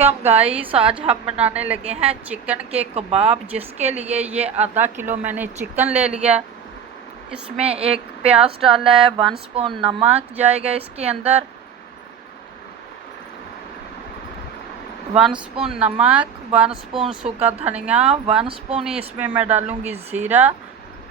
Welcome guys. आज हम बनाने लगे हैं चिकन के कबाब, जिसके लिए ये आधा किलो मैंने चिकन ले लिया। इसमें एक प्याज डाला है, 1 स्पून नमक जाएगा इसके अंदर, 1 स्पून नमक, 1 स्पून सूखा धनिया, 1 स्पून इसमें मैं डालूँगी ज़ीरा,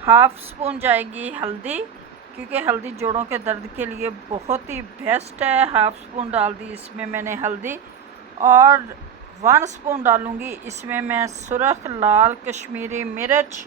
हाफ स्पून जाएगी हल्दी, क्योंकि हल्दी जोड़ों के दर्द के लिए बहुत ही बेस्ट है। हाफ स्पून डाल दी इसमें मैंने हल्दी, और 1 स्पून डालूँगी इसमें मैं सुरख लाल कश्मीरी मिर्च,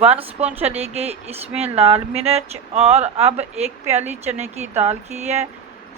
1 स्पून चली गई इसमें लाल मिर्च। और अब 1 प्याली चने की दाल की है,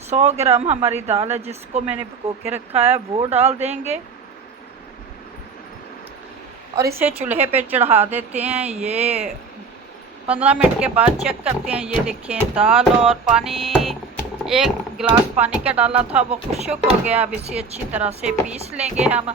100 ग्राम हमारी दाल है जिसको मैंने भिगो के रखा है, वो डाल देंगे और इसे चूल्हे पे चढ़ा देते हैं। ये 15 मिनट के बाद चेक करते हैं। ये देखें, दाल और पानी, 1 गिलास पानी का डाला था वो खुश्क हो गया। अब इसे अच्छी तरह से पीस लेंगे हम,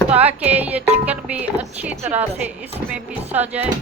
ताकि ये चिकन भी अच्छी तरह से इसमें पीसा जाए।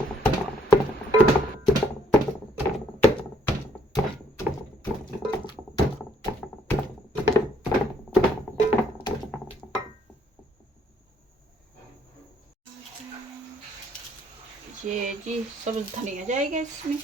ये जी सब्ज़ धनिया जाएगा इसमें,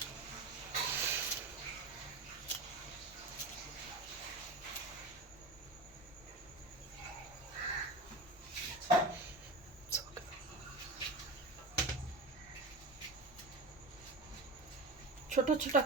छोटा छोटा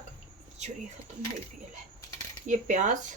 छुरी खत्म हुई पियल है। ये प्याज,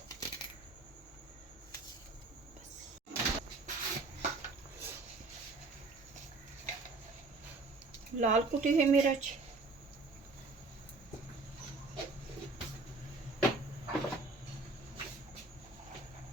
लाल कुटी हुई मिर्च,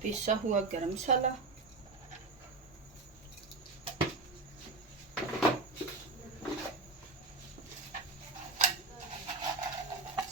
पिसा हुआ गरम मसाला,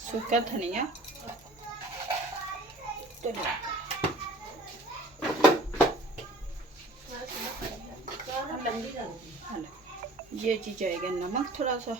सूखा धनिया, ये चीज जाएगा नमक थोड़ा सा,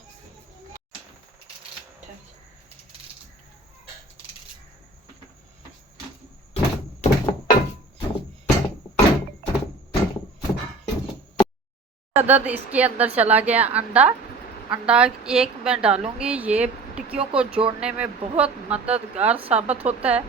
अदद इसके अंदर चला गया अंडा 1 मैं डालूंगी। ये टिक्कियों को जोड़ने में बहुत मददगार साबित होता है।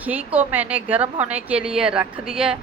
घी को मैंने गर्म होने के लिए रख दिया है,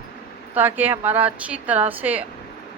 ताकि हमारा अच्छी तरह से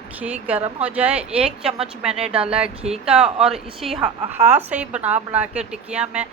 घी गर्म हो जाए। 1 चम्मच मैंने डाला है घी का, और इसी हाथ से ही बना के टिक्कियाँ मैं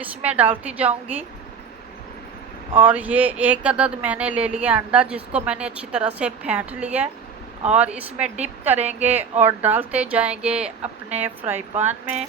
इसमें डालती जाऊंगी। और ये 1 अदद मैंने ले लिया अंडा, जिसको मैंने अच्छी तरह से फेंट लिया, और इसमें डिप करेंगे और डालते जाएंगे अपने फ्राई पैन में।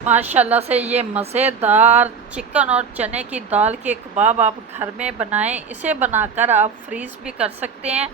माशाल्लाह से ये मज़ेदार चिकन और चने की दाल के कबाब आप घर में बनाएं। इसे बनाकर आप फ्रीज़ भी कर सकते हैं,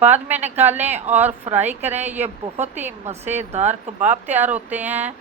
बाद में निकालें और फ्राई करें। ये बहुत ही मज़ेदार कबाब तैयार होते हैं,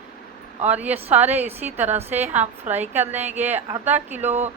और ये सारे इसी तरह से हम फ्राई कर लेंगे। आधा किलो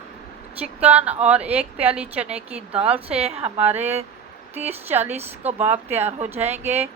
चिकन और 1 प्याली चने की दाल से हमारे 30-40 कबाब तैयार हो जाएंगे,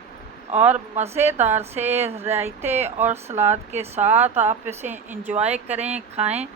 और मज़ेदार से रायते और सलाद के साथ आप इसे इंजॉय करें, खाएं।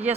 ये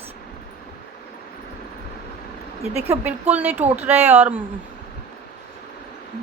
देखो बिल्कुल नहीं टूट रहे, और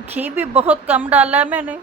घी भी बहुत कम डाला है मैंने।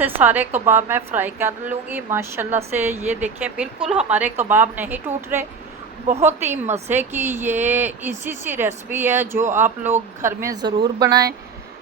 से सारे कबाब मैं फ्राई कर लूँगी माशाल्लाह से। ये देखें बिल्कुल हमारे कबाब नहीं टूट रहे। बहुत ही मज़े की ये इजी सी रेसिपी है जो आप लोग घर में ज़रूर बनाएं।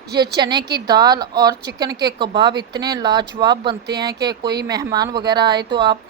ये चने की दाल और चिकन के कबाब इतने लाजवाब बनते हैं कि कोई मेहमान वगैरह आए तो आप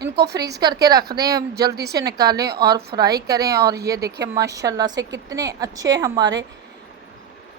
इनको फ्रीज़ करके रख दें, जल्दी से निकालें और फ्राई करें। और ये देखें माशाल्लाह से कितने अच्छे हमारे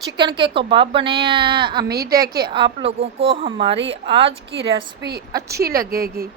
चिकन के कबाब बने हैं। उम्मीद है कि आप लोगों को हमारी आज की रेसिपी अच्छी लगेगी।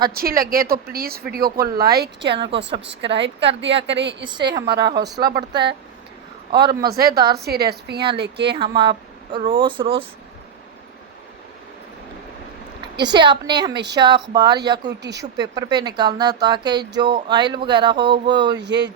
अच्छी लगे तो प्लीज़ वीडियो को लाइक, चैनल को सब्सक्राइब कर दिया करें, इससे हमारा हौसला बढ़ता है। और मज़ेदार सी रेसिपियां लेके हम आप रोज़ रोज़ इसे आपने हमेशा अखबार या कोई टिश्यू पेपर पे निकालना, ताकि जो ऑयल वगैरह हो वो ये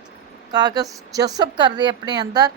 कागज़ जज़ब कर दे अपने अंदर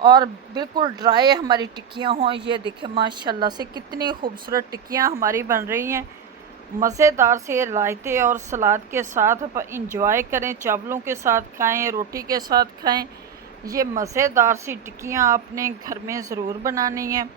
और बिल्कुल ड्राई हमारी टिक्कियाँ हों। ये देखें माशाल्लाह से कितनी खूबसूरत टिक्कियाँ हमारी बन रही हैं। मज़ेदार से रायते और सलाद के साथ आप इंजॉय करें, चावलों के साथ खाएं, रोटी के साथ खाएं। ये मज़ेदार सी टिक्कियाँ आपने घर में ज़रूर बनानी है।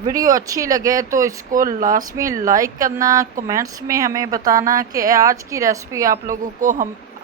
वीडियो अच्छी लगे तो इसको लाज़मी लाइक करना, कमेंट्स में हमें बताना कि आज की रेसिपी आप लोगों को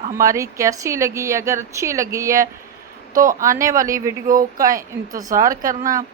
हमारी कैसी लगी। अगर अच्छी लगी है तो आने वाली वीडियो का इंतज़ार करना।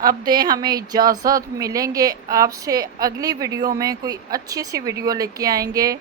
अब दे हमें इजाज़त, मिलेंगे आपसे अगली वीडियो में, कोई अच्छी सी वीडियो लेके आएंगे।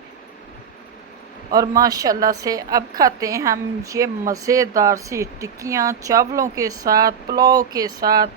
और माशाल्लाह से अब खाते हैं हम ये मज़ेदार सी टिक्कियाँ चावलों के साथ, पुलाव के साथ।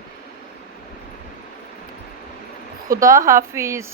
खुदा हाफिज़।